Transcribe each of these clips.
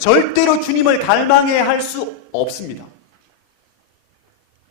절대로 주님을 갈망해 할 수 없습니다.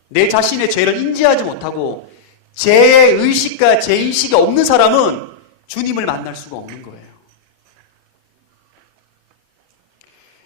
내 자신의 죄를 인지하지 못하고 죄의 의식과 죄인식이 없는 사람은 주님을 만날 수가 없는 거예요.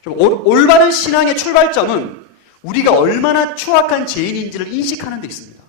올바른 신앙의 출발점은 우리가 얼마나 추악한 죄인인지를 인식하는 데 있습니다.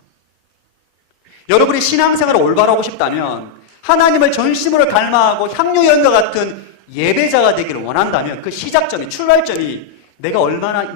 여러분이 신앙생활을 올바로 하고 싶다면, 하나님을 전심으로 갈망하고 향유여인과 같은 예배자가 되기를 원한다면 그 시작점이, 출발점이 내가 얼마나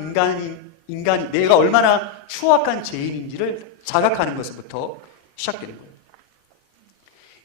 내가 얼마나 추악한 죄인인지를 자각하는 것부터 시작되는 거예요.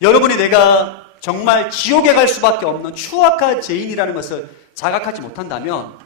여러분이 내가 정말 지옥에 갈 수밖에 없는 추악한 죄인이라는 것을 자각하지 못한다면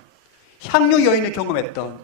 향유 여인을 경험했던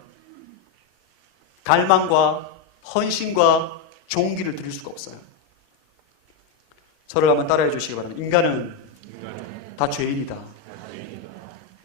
갈망과 헌신과 종기를 드릴 수가 없어요. 저를 한번 따라해 주시기 바랍니다. 인간은 다 죄인이다.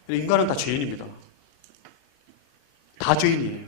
인간은 다 죄인입니다. 다 죄인이에요.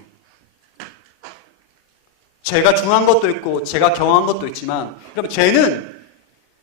죄가 중한 것도 있고 죄가 경한 것도 있지만, 여러분, 죄는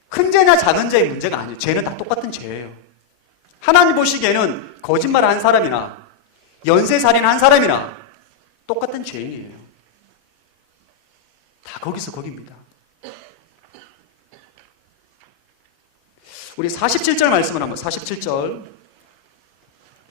큰 죄나 작은 죄의 문제가 아니에요. 죄는 다 똑같은 죄예요. 하나님 보시기에는 거짓말 한 사람이나 연쇄살인 한 사람이나 똑같은 죄인이에요. 다 거기서 거기입니다. 우리 47절 말씀을 한번, 47절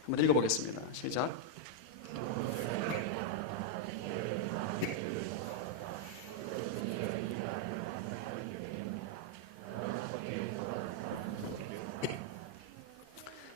한번 읽어보겠습니다. 시작.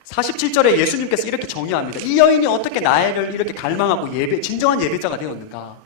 47절에 예수님께서 이렇게 정의합니다. 이 여인이 어떻게 나를 이렇게 갈망하고 진정한 예배자가 되었는가?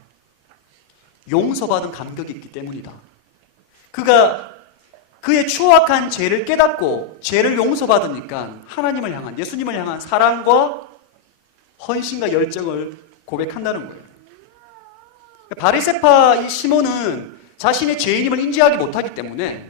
용서받은 감격이 있기 때문이다. 그가 그의 추악한 죄를 깨닫고 죄를 용서받으니까 하나님을 향한, 예수님을 향한 사랑과 헌신과 열정을 고백한다는 거예요. 바리새파 이 시몬은 자신의 죄인임을 인지하기 못하기 때문에,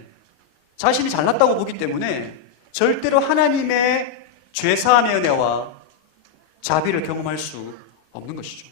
자신이 잘났다고 보기 때문에 절대로 하나님의 죄사함의 은혜와 자비를 경험할 수 없는 것이죠.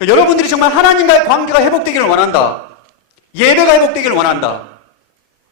여러분들이 정말 하나님과의 관계가 회복되기를 원한다, 예배가 회복되기를 원한다,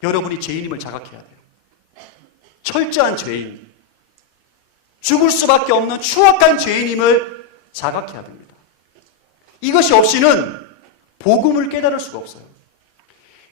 여러분이 죄인임을 자각해야 돼요. 철저한 죄인, 죽을 수밖에 없는 추악한 죄인임을 자각해야 됩니다. 이것이 없이는 복음을 깨달을 수가 없어요.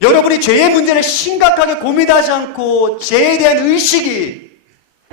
여러분이 죄의 문제를 심각하게 고민하지 않고 죄에 대한 의식이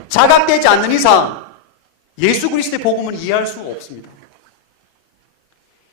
자각되지 않는 이상 예수 그리스도의 복음을 이해할 수가 없습니다.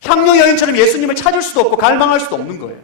향유 여인처럼 예수님을 찾을 수도 없고 갈망할 수도 없는 거예요.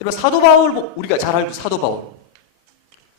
여러분, 사도 바울, 우리가 잘 알죠. 사도 바울.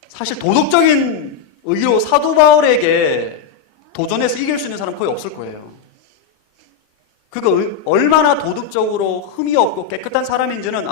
사실 도덕적인 의로 사도 바울에게 도전해서 이길 수 있는 사람 거의 없을 거예요. 그가 얼마나 도덕적으로 흠이 없고 깨끗한 사람인지는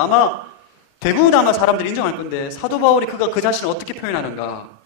대부분 사람들이 인정할 건데, 사도 바울이 그가 그 자신을 어떻게 표현하는가?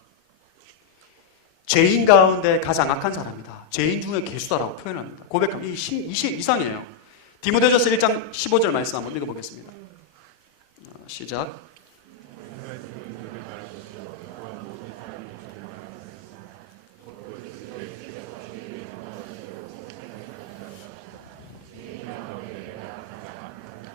죄인 가운데 가장 악한 사람이다. 죄인 중에 괴수다라고 표현합니다. 고백하면 이상해요. 디모데전서 1장 15절 말씀 한번 읽어보겠습니다. 시작.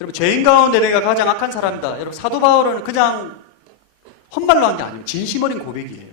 여러분, 죄인 가운데 내가 가장 악한 사람이다. 여러분, 사도 바울은 그냥 헛말로 한 게 아니에요. 진심 어린 고백이에요.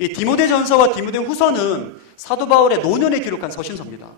이 디모데전서와 디모데후서는 사도 바울의 노년에 기록한 서신서입니다.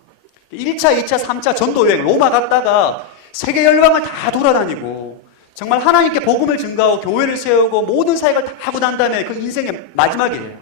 1차, 2차, 3차 전도 여행 로마 갔다가 세계 열방을 다 돌아다니고 정말 하나님께 복음을 증거하고 교회를 세우고 모든 사역을 다 하고 난 다음에 그 인생의 마지막이에요.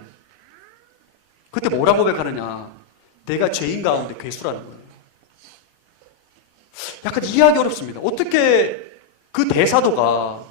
그때 뭐라고 고백하느냐? 내가 죄인 가운데 괴수라는 거예요. 약간 이해하기 어렵습니다. 어떻게 그 대사도가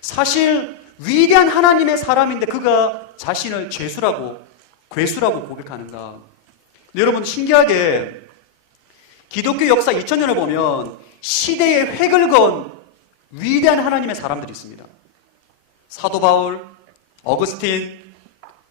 사실 위대한 하나님의 사람인데 그가 자신을 죄수라고, 괴수라고 고백하는가? 여러분, 신기하게 기독교 역사 2000년을 보면 시대의 획을 그은 위대한 하나님의 사람들이 있습니다. 사도 바울, 어거스틴,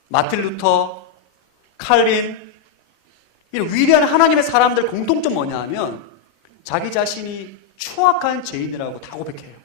마틴 루터, 칼빈, 이런 위대한 하나님의 사람들 공통점 뭐냐 하면 자기 자신이 추악한 죄인이라고 다 고백해요.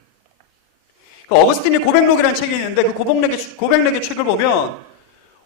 어거스틴의 고백록이라는 책이 있는데 그 고백록의 책을 보면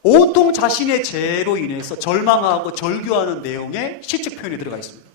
온통 자신의 죄로 인해서 절망하고 절규하는 내용의 시적 표현이 들어가 있습니다.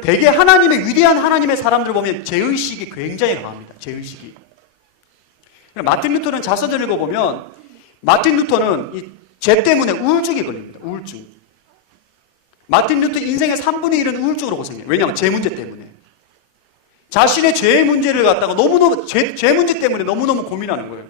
대개 하나님의 위대한 하나님의 사람들 보면 죄의식이 굉장히 강합니다. 죄의식이. 마틴 루터는 자서전을 읽어보면 마틴 루터는 이 죄 때문에 우울증이 걸립니다. 우울증. 마틴 루터 인생의 3분의 1은 우울증으로 고생해요. 왜냐하면 죄 문제 때문에. 자신의 죄의 문제를 갖다가 너무너무 죄 문제 때문에 너무너무 고민하는 거예요.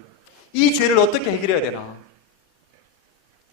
이 죄를 어떻게 해결해야 되나.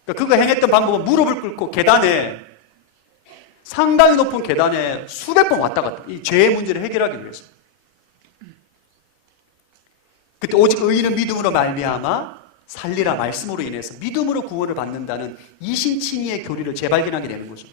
그러니까 그가 행했던 방법은 무릎을 꿇고 계단에, 상당히 높은 계단에 수백 번 왔다 갔다, 이 죄의 문제를 해결하기 위해서. 그때 오직 의인은 믿음으로 말미암아 살리라 말씀으로 인해서 믿음으로 구원을 받는다는 이신칭의의 교리를 재발견하게 되는 거죠.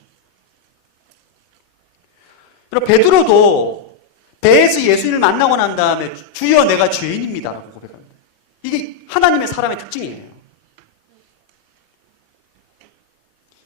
여러분, 베드로도 배에서 예수님을 만나고 난 다음에 주여 내가 죄인입니다라고 고백합니다. 이게 하나님의 사람의 특징이에요.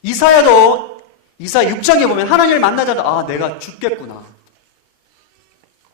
이사야도 이사야 6장에 보면 하나님을 만나자마자 아, 내가 죽겠구나.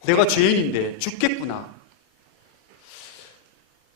내가 죄인인데 죽겠구나.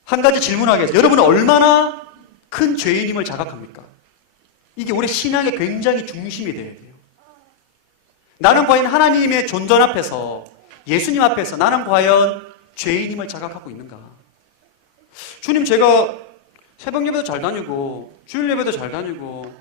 한 가지 질문하겠습니다. 여러분은 얼마나 큰 죄인임을 자각합니까? 이게 우리 신앙의 굉장히 중심이 돼야 돼요. 나는 과연 하나님의 존전 앞에서, 예수님 앞에서 나는 과연 죄인임을 자각하고 있는가? 주님, 제가 새벽 예배도 잘 다니고 주일 예배도 잘 다니고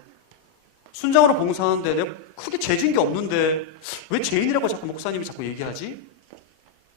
순장으로 봉사하는데 내가 크게 죄 지은 게 없는데 왜 죄인이라고 자꾸 목사님이 자꾸 얘기하지?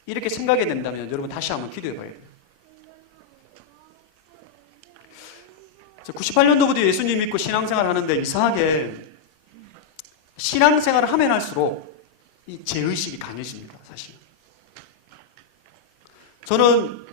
이렇게 생각이 된다면 여러분 다시 한번 기도해 봐야 돼요. 98년도부터 예수님 믿고 신앙생활 하는데 이상하게 신앙생활을 하면 할수록 이 죄의식이 강해집니다, 사실. 저는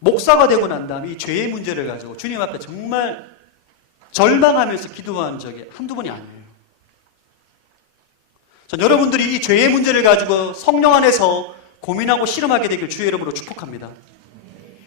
목사가 되고 난 다음에 이 죄의 문제를 가지고 주님 앞에 정말 절망하면서 기도한 적이 한두 번이 아니에요. 전 여러분들이 이 죄의 문제를 가지고 성령 안에서 고민하고 실험하게 되길 주의 이름으로 축복합니다.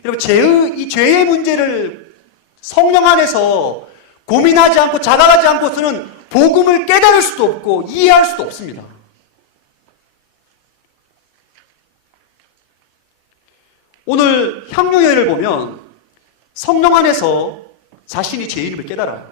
여러분, 이 죄의 문제를 성령 안에서 고민하지 않고 자각하지 않고서는 복음을 깨달을 수도 없고 이해할 수도 없습니다. 오늘 향유회를 보면 성령 안에서 자신이 죄인임을 깨달아요.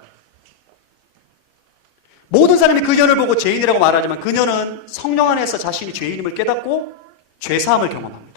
모든 사람이 그녀를 보고 죄인이라고 말하지만 그녀는 성령 안에서 자신이 죄인임을 깨닫고 죄사함을 경험합니다.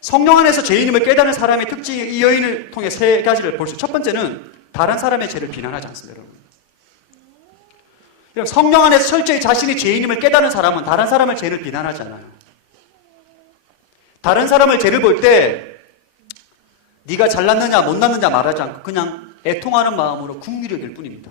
성령 안에서 죄인임을 깨닫는 사람의 특징이 이 여인을 통해 세 가지를 볼 수 있어요. 첫 번째는 다른 사람의 죄를 비난하지 않습니다, 여러분. 성령 안에서 철저히 자신이 죄인임을 깨닫는 사람은 다른 사람의 죄를 비난하지 않아요. 다른 사람의 죄를 볼 때 네가 잘났느냐 못났느냐 말하지 않고 그냥 애통하는 마음으로 긍휼히 여길 뿐입니다.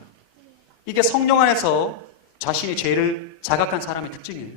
이게 성령 안에서 자신의 죄를 자각한 사람의 특징이에요.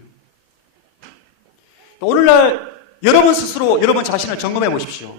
오늘날 여러분 스스로 여러분 자신을 점검해 보십시오.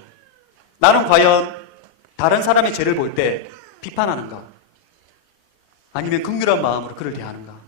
나는 과연 다른 사람의 죄를 볼 때 비판하는가? 아니면 긍휼한 마음으로 그를 대하는가?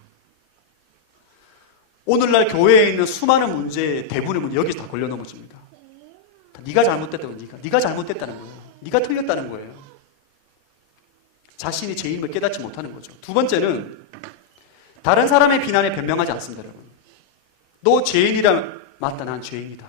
오늘날 교회에 있는 수많은 문제의 대부분의 문제 여기서 다 걸려 넘어집니다. 다 네가 잘못됐다고 네가 잘못됐다는 거예요. 네가 틀렸다는 거예요. 자신이 죄인임을 깨닫지 못하는 거죠. 두 번째는 다른 사람의 비난에 변명하지 않습니다, 여러분. 너 죄인이라면 맞다, 난 죄인이다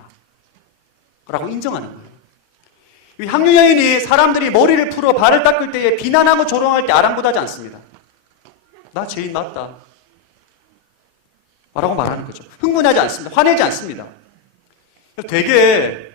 라고 인정하는 거예요. 이 향유 여인이 사람들이 머리를 풀어 발을 닦을 때에 비난하고 조롱할 때 아랑곳하지 않습니다. 나 죄인 맞다 라고 말하는 거죠. 흥분하지 않습니다. 화내지 않습니다. 되게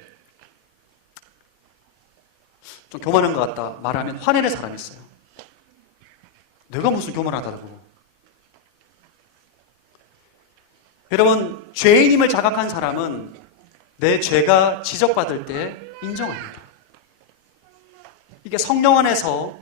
좀 교만한 것 같다 말하면 화내는 사람이 있어요. 내가 무슨 교만하다고. 여러분, 죄인임을 자각한 사람은 내 죄가 지적받을 때 인정합니다. 이게 성령 안에서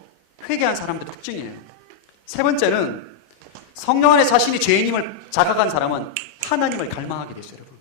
회개한 사람들의 특징이에요. 세 번째는 성령 안에 자신이 죄인임을 자각한 사람은 하나님을 갈망하게 돼 있어요, 여러분.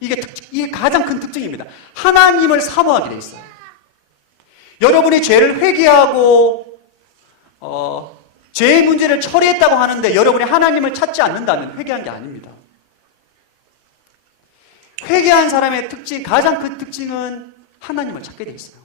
이게 가장 큰 특징입니다. 하나님을 사모하게 돼 있어요. 여러분이 죄를 회개하고 죄의 문제를 처리했다고 하는데 여러분이 하나님을 찾지 않는다면 회개한 게 아닙니다. 회개한 사람의 특징, 가장 큰 특징은 하나님을 찾게 돼 있어요.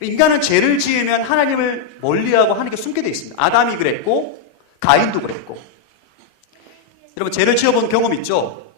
인간은 죄를 지으면 하나님을 멀리하고 하나님께 숨게 돼 있습니다. 아담이 그랬고 가인도 그랬고. 여러분, 죄를 지어본 경험 있죠?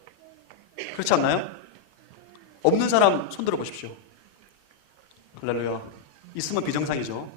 그렇지 않나요? 없는 사람 손 들어보십시오. 할렐루야. 있으면 비정상이죠.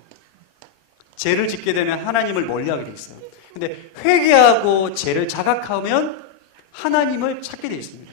죄를 짓게 되면 하나님을 멀리하게 돼 있어요. 근데 회개하고 죄를 자각하면 하나님을 찾게 돼 있습니다.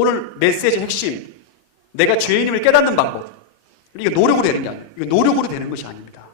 오늘 메시지의 핵심, 내가 죄인임을 깨닫는 방법. 이거 노력으로 되는 게 아니에요. 이거 노력으로 되는 것이 아닙니다.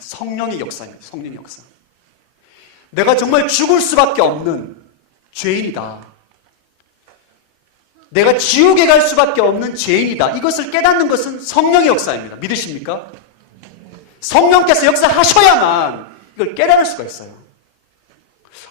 성령의 역사입니다. 성령의 역사. 내가 정말 죽을 수밖에 없는 죄인이다. 내가 지옥에 갈 수밖에 없는 죄인이다. 이것을 깨닫는 것은 성령의 역사입니다. 믿으십니까? 성령께서 역사하셔야만 이걸 깨달을 수가 있어요.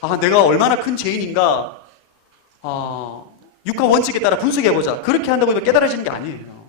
아, 내가 얼마나 큰 죄인인가? 육하 원칙에 따라 분석해보자. 그렇게 한다고 해도 깨달아지는 게 아니에요.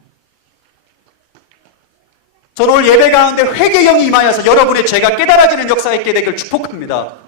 저는 오늘 예배 가운데 회개의 영이 임하여서 여러분의 죄가 깨달아지는 역사가 있게 되기를 축복합니다.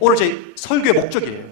오늘 제 설교의 목적이에요.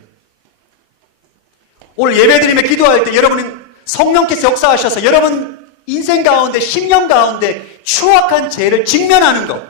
오늘 예배드리며 기도할 때 여러분은 성령께서 역사하셔서 여러분 인생 가운데, 10년 가운데 추악한 죄를 직면하는 것.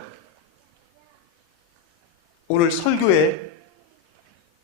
오늘 설교의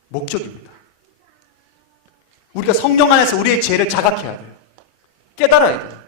목적입니다. 우리가 성령 안에서 우리의 죄를 자각해야 돼요. 깨달아야 돼요.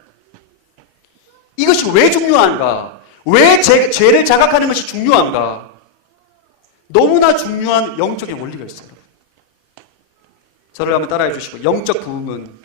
이것이 왜 중요한가? 왜 죄를 자각하는 것이 중요한가? 너무나 중요한 영적인 원리가 있어요. 저를 한번 따라해 주시고, 영적 부흥은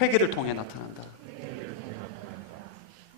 회개를 통해 나타난다.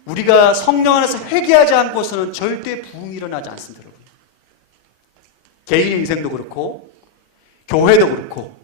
우리가 성령 안에서 회개하지 않고서는 절대 부흥이 일어나지 않습니다, 여러분. 개인의 인생도 그렇고 교회도 그렇고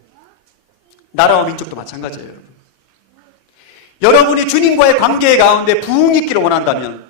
나라와 민족도 마찬가지예요, 여러분. 여러분이 주님과의 관계 가운데 부흥이 있기를 원한다면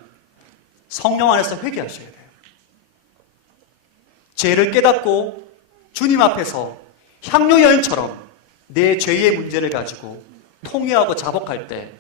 성령 안에서 회개하셔야 돼요. 죄를 깨닫고 주님 앞에서 향유 여인처럼 내 죄의 문제를 가지고 통회하고 자복할 때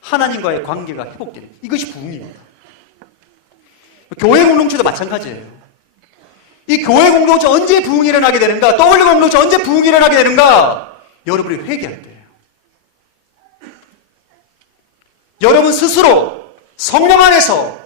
하나님과의 관계가 회복되는, 이것이 부흥입니다. 교회 공동체도 마찬가지예요. 이 교회 공동체 언제 부흥이 일어나게 되는가? 떠올리고 공동체 언제 부흥이 일어나게 되는가? 여러분이 회개할 때예요. 여러분 스스로 성령 안에서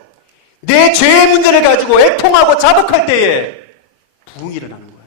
내 죄의 문제를 가지고 애통하고 자복할 때에 부흥이 일어나는 거예요.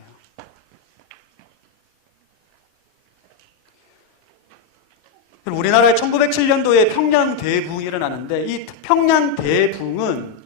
우리나라에 1907년도에 평양 대부흥이 일어나는데, 이 평양 대부흥은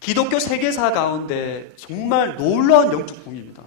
기독교 세계사 가운데 정말 놀라운 영적 부흥입니다.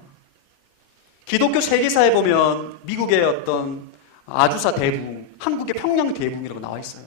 기독교 세계사에 보면 미국의 어떤 아주사 대부흥, 한국의 평양 대부흥이라고 나와 있어요.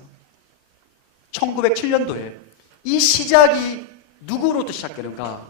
1907년도에 이 시작이 누구로부터 시작되는가?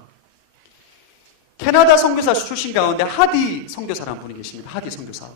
캐나다 선교사 출신 가운데 하디 선교사라는 분이 계십니다. 하디 선교사.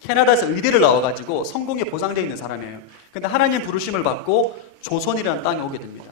캐나다에서 의대를 나와가지고 성공에 보장되어 있는 사람이에요. 근데 하나님 부르심을 받고 조선이라는 땅에 오게 됩니다.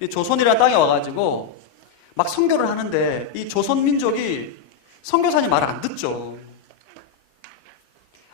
이 조선이라는 땅에 와가지고 막 선교를 하는데 이 조선 민족이 선교사님 말을 안 듣죠.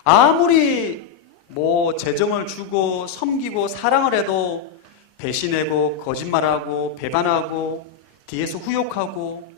아무리 뭐 재정을 주고 섬기고 사랑을 해도 배신하고 거짓말하고 배반하고 뒤에서 후욕하고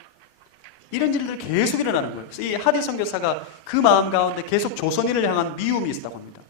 이런 일들이 계속 일어나는 거예요. 그래서 이 하디 선교사가 그 마음 가운데 계속 조선인을 향한 미움이 있었다고 합니다.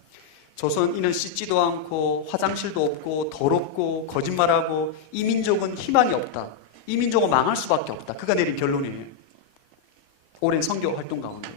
조선인은 씻지도 않고 화장실도 없고 더럽고 거짓말하고 이 민족은 희망이 없다. 이 민족은 망할 수밖에 없다. 그가 내린 결론이에요. 오랜 선교 활동 가운데.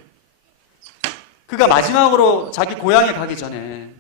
그가 마지막으로 자기 고향에 가기 전에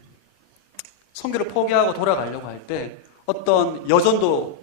선교를 포기하고 돌아가려고 할 때 어떤 여전도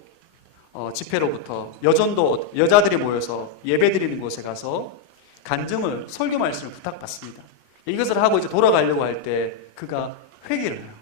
집회로부터 여전도 여자들이 모여서 예배드리는 곳에 가서 간증을, 설교 말씀을 부탁받습니다. 이것을 하고 이제 돌아가려고 할 때 그가 회개를 해요.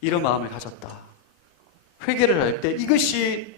이런 마음을 가졌다. 회개를 할 때 이것이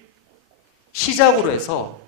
시작으로 해서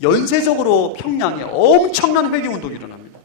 연쇄적으로 평양에 엄청난 회개 운동이 일어납니다.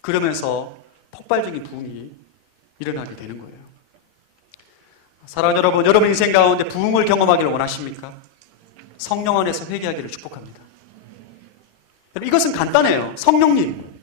그러면서 폭발적인 부흥이 일어나게 되는 거예요. 사랑하는 여러분, 여러분 인생 가운데 부흥을 경험하기를 원하십니까? 성령 안에서 회개하기를 축복합니다. 여러분, 이것은 간단해요. 성령님,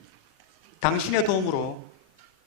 당신의 도움으로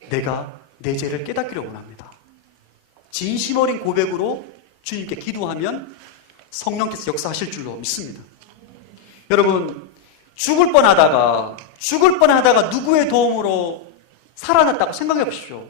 내가 내 죄를 깨닫기를 원합니다. 진심 어린 고백으로 주님께 기도하면 성령께서 역사하실 줄로 믿습니다. 여러분, 죽을 뻔하다가 누구의 도움으로 살아났다고 생각해 보십시오.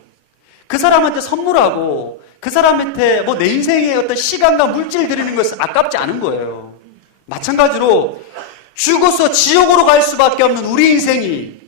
그 사람한테 선물하고 그 사람한테 뭐 내 인생의 어떤 시간과 물질 드리는 것은 아깝지 않은 거예요. 마찬가지로 죽어서 지옥으로 갈 수밖에 없는 우리 인생이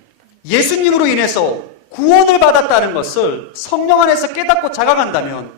예수님으로 인해서 구원을 받았다는 것을 성령 안에서 깨닫고 자각한다면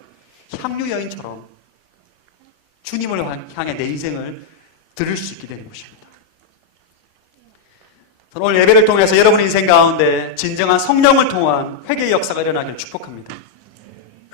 향유 여인처럼 주님을 향해 내 인생을 들을 수 있게 되는 것입니다. 오늘 예배를 통해서 여러분 인생 가운데 진정한 성령을 통한 회개의 역사가 일어나기를 축복합니다.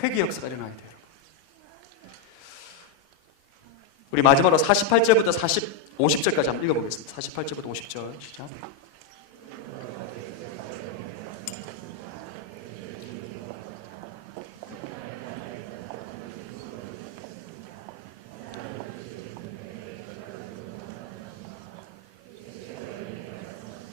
회개의 역사가 일어나야 돼요. 우리 마지막으로 48절부터 50절까지 한번 읽어보겠습니다. 48절부터 50절 시작.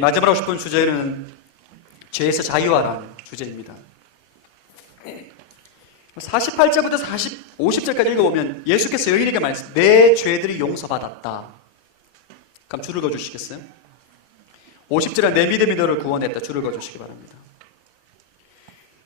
마지막으로 하고 싶은 주제는 죄에서 자유하라는 주제입니다. 48절부터 50절까지 읽어보면 예수께서 여인에게 말씀, 내 죄들이 용서받았다. 그럼 줄을 그어주시겠어요? 50절은 내 믿음이 너를 구원했다. 줄을 그어주시기 바랍니다.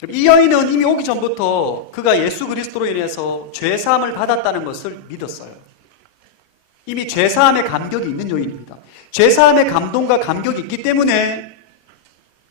이 여인은 이미 오기 전부터 그가 예수 그리스도로 인해서 죄사함을 받았다는 것을 믿었어요. 이미 죄사함의 감격이 있는 여인입니다. 죄사함의 감동과 감격이 있기 때문에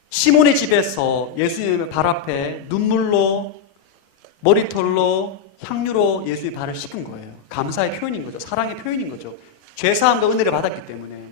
시몬의 집에서 예수님의 발 앞에 눈물로 머리털로 향유로 예수님의 발을 씻은 거예요. 감사의 표현인 거죠. 사랑의 표현인 거죠. 죄사함과 은혜를 받았기 때문에.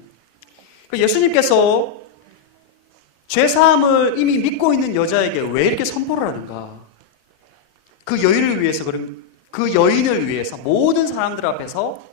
예수님께서 죄사함을 이미 믿고 있는 여자에게 왜 이렇게 선포를 하는가? 그 여인을 위해서 모든 사람들 앞에서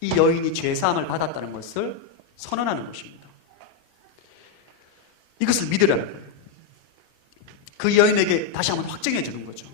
이 여인이 죄사함을 받았다는 것을 선언하는 것입니다. 이것을 믿으라는 거예요. 그 여인에게 다시 한번 확증해 주는 거죠.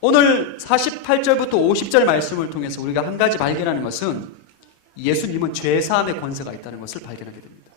오늘 48절부터 50절 말씀을 통해서 우리가 한 가지 발견하는 것은 예수님은 죄사함의 권세가 있다는 것을 발견하게 됩니다.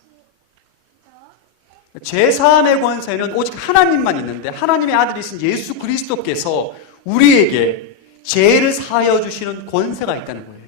죄사함의 권세는 오직 하나님만 있는데 하나님의 아들이신 예수 그리스도께서 우리에게 죄를 사하여 주시는 권세가 있다는 거예요.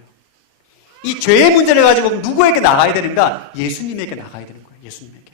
이 죄의 문제를 가지고 누구에게 나가야 되는가? 예수님에게 나가야 되는 거예요. 예수님에게.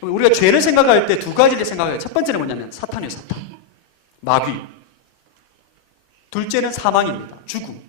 우리가 죄를 생각할 때 두 가지를 생각해요. 첫 번째는 뭐냐면 사탄이에요. 사탄. 마귀. 둘째는 사망입니다. 죽음.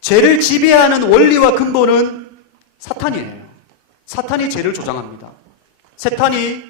죄를 지배하는 원리와 근본은 사탄이에요. 사탄이 죄를 조장합니다. 사탄이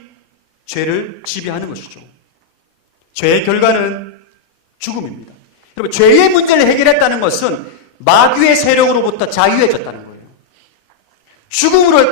죄를 지배하는 것이죠. 죄의 결과는 죽음입니다. 여러분, 죄의 문제를 해결했다는 것은 마귀의 세력으로부터 자유해졌다는 거예요.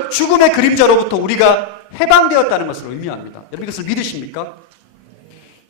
죽음의 그림자로부터 우리가 해방되었다는 것을 의미합니다. 여러분, 이것을 믿으십니까?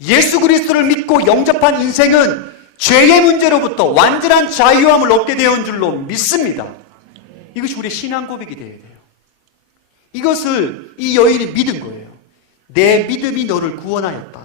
예수 그리스도를 믿고 영접한 인생은 죄의 문제로부터 완전한 자유함을 얻게 되었는 줄로 믿습니다. 이것이 우리의 신앙 고백이 되어야 돼요. 이것을 이 여인이 믿은 거예요. 내 믿음이 너를 구원하였다.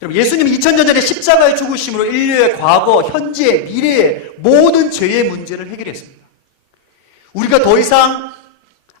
여러분, 예수님이 2000년 전에 십자가의 죽으심으로 인류의 과거, 현재, 미래의 모든 죄의 문제를 해결했습니다. 우리가 더 이상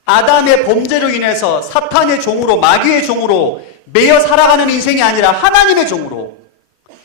아담의 범죄로 인해서 사탄의 종으로, 마귀의 종으로 매여 살아가는 인생이 아니라 하나님의 종으로,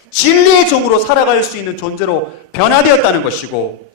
진리의 종으로 살아갈 수 있는 존재로 변화되었다는 것이고,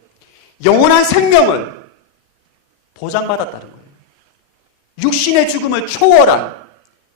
영원한 생명을 보장받았다는 거예요. 육신의 죽음을 초월한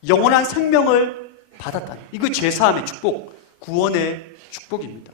영원한 생명을 받았다는 거예요. 이거 죄사함의 축복, 구원의 축복입니다.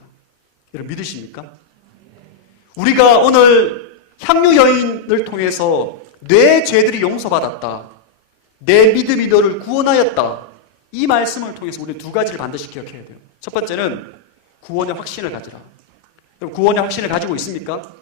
여러분 믿으십니까? 우리가 오늘 향유 여인을 통해서 내 죄들이 용서받았다. 내 믿음이 너를 구원하였다. 이 말씀을 통해서 우리는 두 가지를 반드시 기억해야 돼요. 첫 번째는 구원의 확신을 가지라. 여러분 구원의 확신을 가지고 있습니까?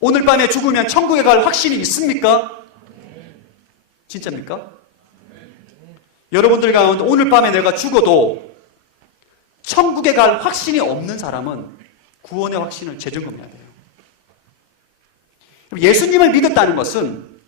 오늘 밤에 죽으면 천국에 갈 확신이 있습니까? 진짜입니까? 여러분들 가운데 오늘 밤에 내가 죽어도 천국에 갈 확신이 없는 사람은 구원의 확신을 재점검해야 돼요. 예수님을 믿었다는 것은,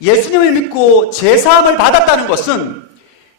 예수님을 믿고 제사함을 받았다는 것은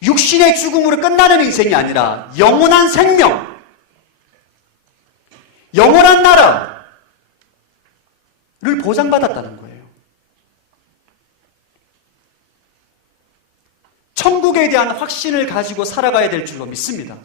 육신의 죽음으로 끝나는 인생이 아니라 영원한 생명, 영원한 나라를 보장받았다는 거예요. 천국에 대한 확신을 가지고 살아가야 될 줄로 믿습니다.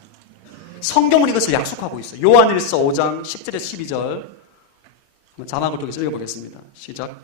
성경은 이것을 약속하고 있어요. 요한일서 5장 10절에서 12절 자막을 통해서 읽어보겠습니다. 시작.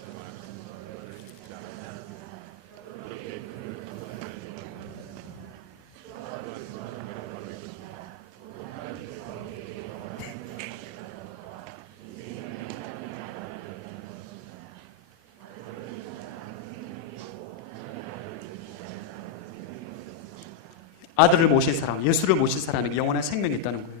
아들을 모신 사람, 예수를 모신 사람에게 영원한 생명이 있다는 거예요.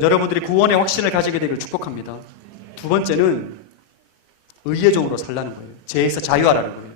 여러분들이 구원의 확신을 가지게 되기를 축복합니다. 두 번째는 의의 종으로 살라는 거예요. 죄에서 자유하라는 거예요.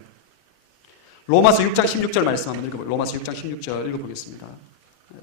로마서 6장 16절 말씀 한번 읽어볼게요. 로마서 6장 16절 읽어보겠습니다.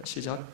시작.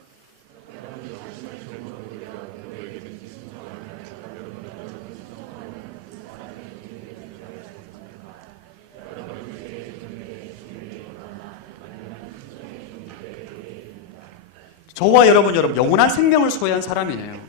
저와 여러분 영원한 생명을 소유한 사람이에요.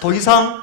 더 이상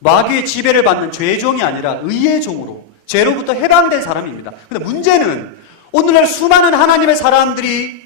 마귀의 지배를 받는 죄의 종이 아니라 의의 종으로 죄로부터 해방된 사람입니다. 근데 문제는 오늘날 수많은 하나님의 사람들이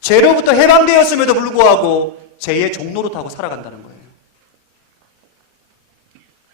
죄로부터 해방되었음에도 불구하고 죄의 종로로 타고 살아간다는 거예요.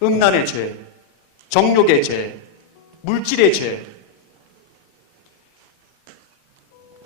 음란의 죄, 정욕의 죄, 물질의 죄.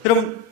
여러분,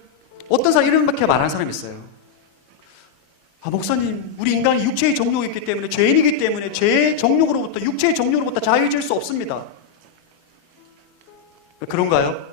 어떤 사람 이렇게 말하는 사람이 있어요. 목사님, 우리 인간이 육체의 정욕이 있기 때문에, 죄인이기 때문에 죄의 정욕으로부터, 육체의 정욕으로부터 자유해질 수 없습니다. 그런가요?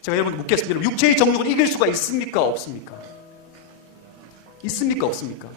제가 여러분 묻겠습니다. 여러분, 육체의 정욕을 이길 수가 있습니까? 없습니까? 있습니까? 없습니까?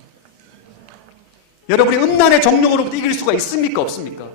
여러분이 음란의 정욕으로부터 이길 수가 있습니까? 없습니까?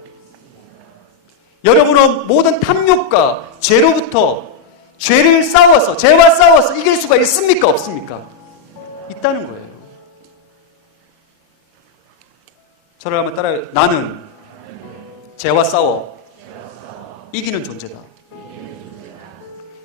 여러분은 모든 탐욕과 죄로부터 죄와 싸워서 이길 수가 있습니까? 없습니까? 있다는 거예요. 저를 한번 따라해요. 나는 죄와 싸워 이기는 존재다.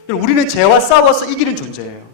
우리는 죄와 싸워서 이기는 존재예요.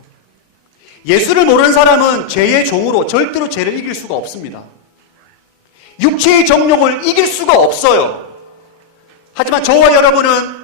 예수를 모르는 사람은 죄의 종으로 절대로 죄를 이길 수가 없습니다. 육체의 정욕을 이길 수가 없어요. 하지만 저와 여러분은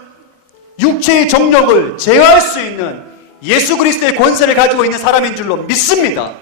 육체의 정욕을 제어할 수 있는 예수 그리스도의 권세를 가지고 있는 사람인 줄로 믿습니다.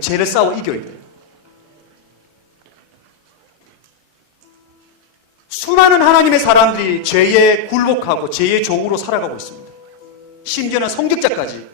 죄를 싸워 이겨야 돼요. 수많은 하나님의 사람들이 죄에 굴복하고 죄의 종으로 살아가고 있습니다. 심지어는 성직자까지.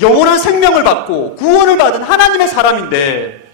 영원한 생명을 받고 구원을 받은 하나님의 사람인데,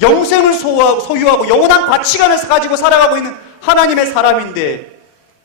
영생을 소유하고 영원한 가치관을 가지고 살아가고 있는 하나님의 사람인데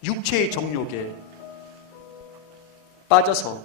육체의 정욕에 빠져서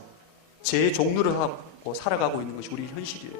죄의 종로를 하고 살아가고 있는 것이 우리 현실이에요.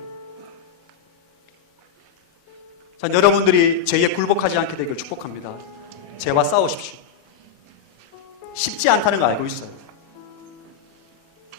자, 여러분들이 죄에 굴복하지 않게 되길 축복합니다. 죄와 싸우십시오. 쉽지 않다는 거 알고 있어요.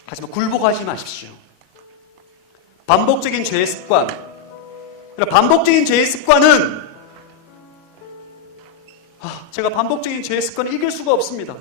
하지만 굴복하지 마십시오. 반복적인 죄의 습관, 반복적인 죄의 습관은 제가 반복적인 죄의 습관을 이길 수가 없습니다.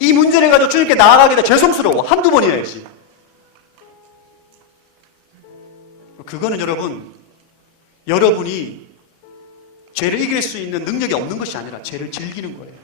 이 문제를 가지고 주님께 나아가게 돼 죄송스러워. 한두 번이어야지. 그거는 여러분이 죄를 이길 수 있는 능력이 없는 것이 아니라 죄를 즐기는 거예요.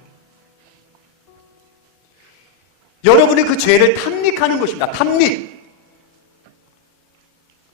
여러분이 그 죄를 탐닉하는 것입니다. 탐닉.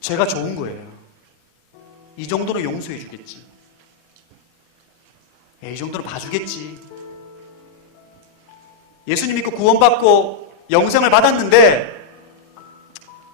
죄가 좋은 거예요. 이 정도로 용서해 주겠지. 이 정도로 봐주겠지. 예수님 믿고 구원받고 영생을 받았는데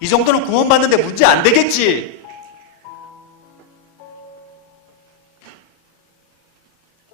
이 정도는 구원받는데 문제 안 되겠지.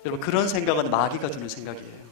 여러분, 그런 생각은 마귀가 주는 생각이에요.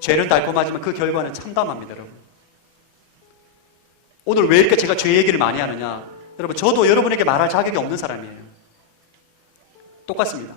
죄는 달콤하지만 그 결과는 참담합니다, 여러분. 오늘 왜 이렇게 제가 죄 얘기를 많이 하느냐? 여러분, 저도 여러분에게 말할 자격이 없는 사람이에요. 똑같습니다.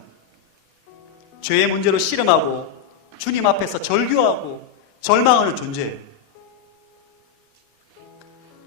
죄의 문제로 씨름하고 주님 앞에서 절규하고 절망하는 존재예요.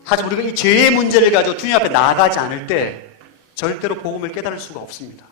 하지만 우리가 이 죄의 문제를 가지고 주님 앞에 나아가지 않을 때 절대로 복음을 깨달을 수가 없습니다.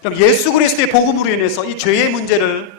그럼 예수 그리스도의 복음으로 인해서 이 죄의 문제를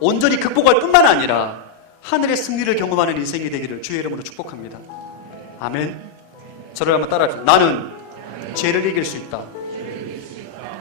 온전히 극복할 뿐만 아니라 하늘의 승리를 경험하는 인생이 되기를 주의 이름으로 축복합니다. 아멘. 저를 한번 따라합시다. 나는 죄를 이길 수 있다.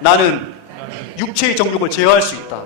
나는 육체의 정욕을 제어할 수 있다.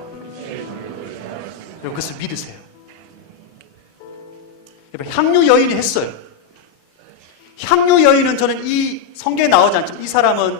여러분, 그것을 믿으세요. 여러분, 향유 여인이 했어요. 향유 여인은 저는 이 성경에 나오지 않지만 이 사람은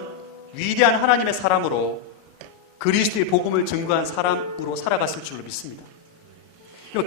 위대한 하나님의 사람으로 그리스도의 복음을 증거한 사람으로 살아갔을 줄로 믿습니다.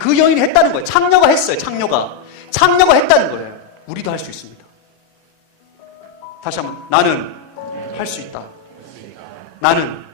그 여인이 했다는 거예요. 창녀가 했어요. 창녀가 했다는 거예요. 우리도 할 수 있습니다. 다시 한번, 나는 할 수 있다. 나는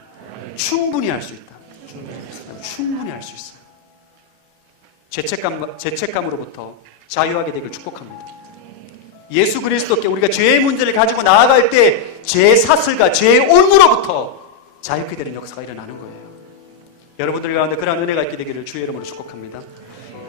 충분히 할 수 있다. 충분히 할 수 있어요. 죄책감으로부터 자유하게 되길 축복합니다. 예수 그리스도께 우리가 죄의 문제를 가지고 나아갈 때 죄의 사슬과 죄의 올무로부터 자유케 되는 역사가 일어나는 거예요. 여러분들 가운데 그러한 은혜가 있게 되기를 주의 이름으로 축복합니다.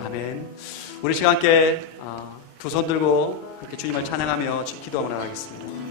아멘. 우리 시간 함께 두 손 들고 그렇게 주님을 찬양하며 기도하고 나가겠습니다.